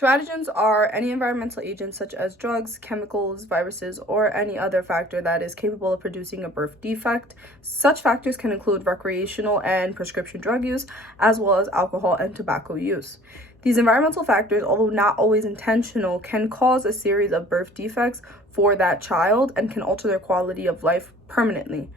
Teratogens are any environmental agents such as drugs, chemicals, viruses, or any other factor that is capable of producing a birth defect. Such factors can include recreational and prescription drug use, as well as alcohol and tobacco use. These environmental factors, although not always intentional, can cause a series of birth defects for that child and can alter their quality of life permanently.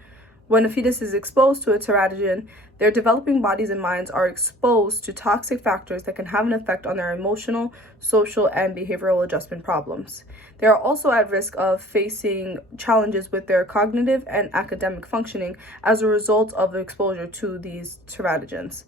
When a fetus is exposed to a teratogen, their developing bodies and minds are exposed to toxic factors that can have an effect on their emotional, social, and behavioral adjustment problems. They are also at risk of facing challenges with their cognitive and academic functioning as a result of exposure to these teratogens.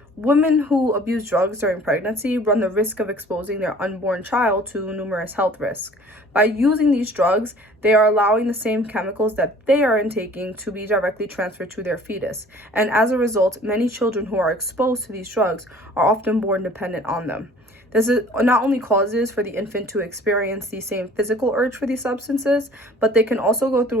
Women who abuse drugs during pregnancy run the risk of exposing their unborn child to numerous health risks. By using these drugs, they are allowing the same chemicals that they are intaking to be directly transferred to their fetus. And as a result, many children who are exposed to these drugs are often born dependent on them. This not only causes for the infant to experience the same physical urge for these substances, but they can also go through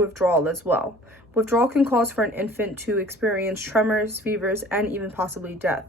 withdrawal as well. Withdrawal can cause for an infant to experience tremors, fevers, and even possibly death.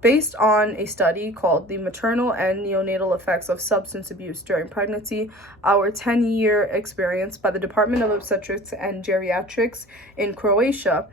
Based on a study called The Maternal and Neonatal Effects of Substance Abuse During Pregnancy, our 10-year experience by the Department of Obstetrics and Geriatrics in Croatia,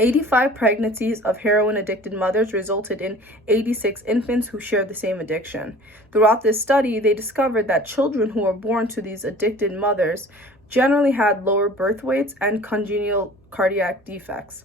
85 pregnancies of heroin-addicted mothers resulted in 86 infants who shared the same addiction. Throughout this study, they discovered that children who were born to these addicted mothers generally had lower birth weights and congenital cardiac defects.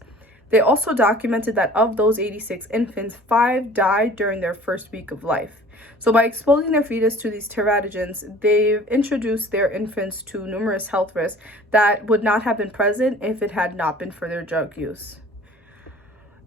They also documented that of those 86 infants, 5 died during their first week of life. So by exposing their fetus to these teratogens, they've introduced their infants to numerous health risks that would not have been present if it had not been for their drug use.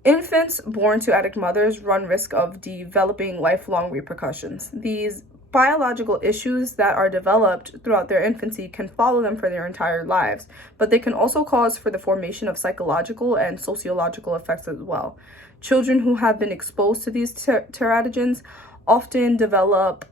Infants born to addict mothers run risk of developing lifelong repercussions. These biological issues that are developed throughout their infancy can follow them for their entire lives, but they can also cause for the formation of psychological and sociological effects as well. Children who have been exposed to these teratogens often develop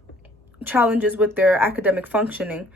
challenges with their academic functioning.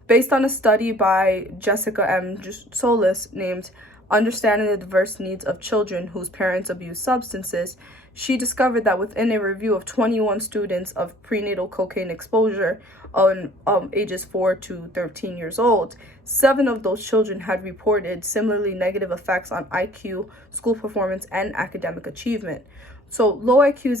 Based on a study by Jessica M. Solis named Understanding the Diverse Needs of Children Whose Parents Abuse Substances, she discovered that within a review of 21 students of prenatal cocaine exposure on ages 4 to 13 years old, 7 of those children had reported similarly negative effects on IQ, school performance, and academic achievement. So low IQs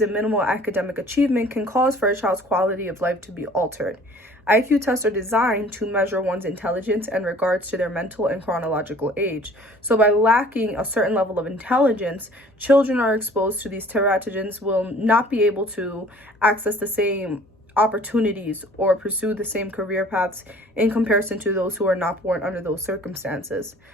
and minimal academic achievement can cause for a child's quality of life to be altered. IQ tests are designed to measure one's intelligence in regards to their mental and chronological age. So by lacking a certain level of intelligence, children are exposed to these teratogens will not be able to access the same opportunities or pursue the same career paths in comparison to those who are not born under those circumstances.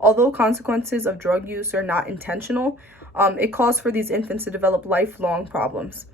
Although consequences of drug use are not intentional, it calls for these infants to develop lifelong problems.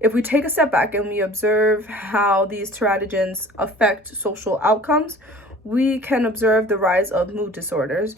If we take a step back and we observe how these teratogens affect social outcomes, we can observe the rise of mood disorders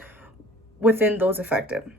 within those affected.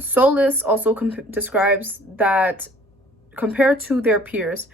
Solis also describes that compared to their peers,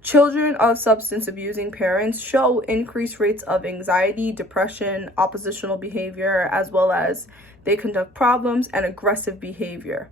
children of substance abusing parents show increased rates of anxiety, depression, oppositional behavior, as well as they conduct problems and aggressive behavior.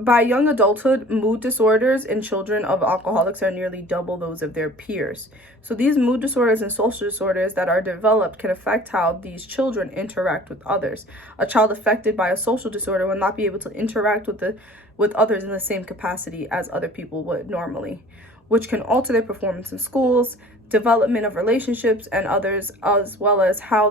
By young adulthood, mood disorders in children of alcoholics are nearly double those of their peers. So these mood disorders and social disorders that are developed can affect how these children interact with others. A child affected by a social disorder will not be able to interact with others in the same capacity as other people would normally, which can alter their performance in schools, development of relationships and others, as well as how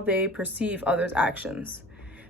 they perceive others' actions.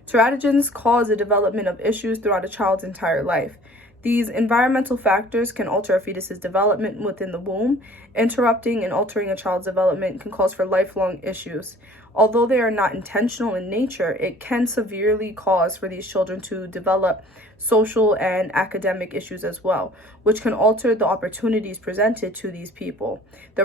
Teratogens cause the development of issues throughout a child's entire life. These environmental factors can alter a fetus's development within the womb. Interrupting and altering a child's development can cause for lifelong issues. Although they are not intentional in nature, it can severely cause for these children to develop social and academic issues as well, which can alter the opportunities presented to these people, the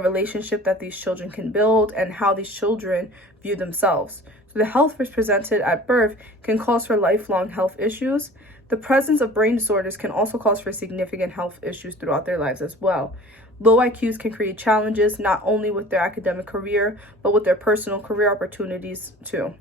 relationship that these children can build, and how these children view themselves. So the health risks presented at birth can cause for lifelong health issues. The presence of brain disorders can also cause for significant health issues throughout their lives as well. Low IQs can create challenges not only with their academic career, but with their personal career opportunities too.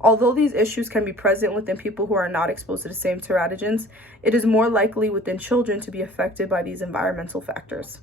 Although these issues can be present within people who are not exposed to the same teratogens, it is more likely within children to be affected by these environmental factors.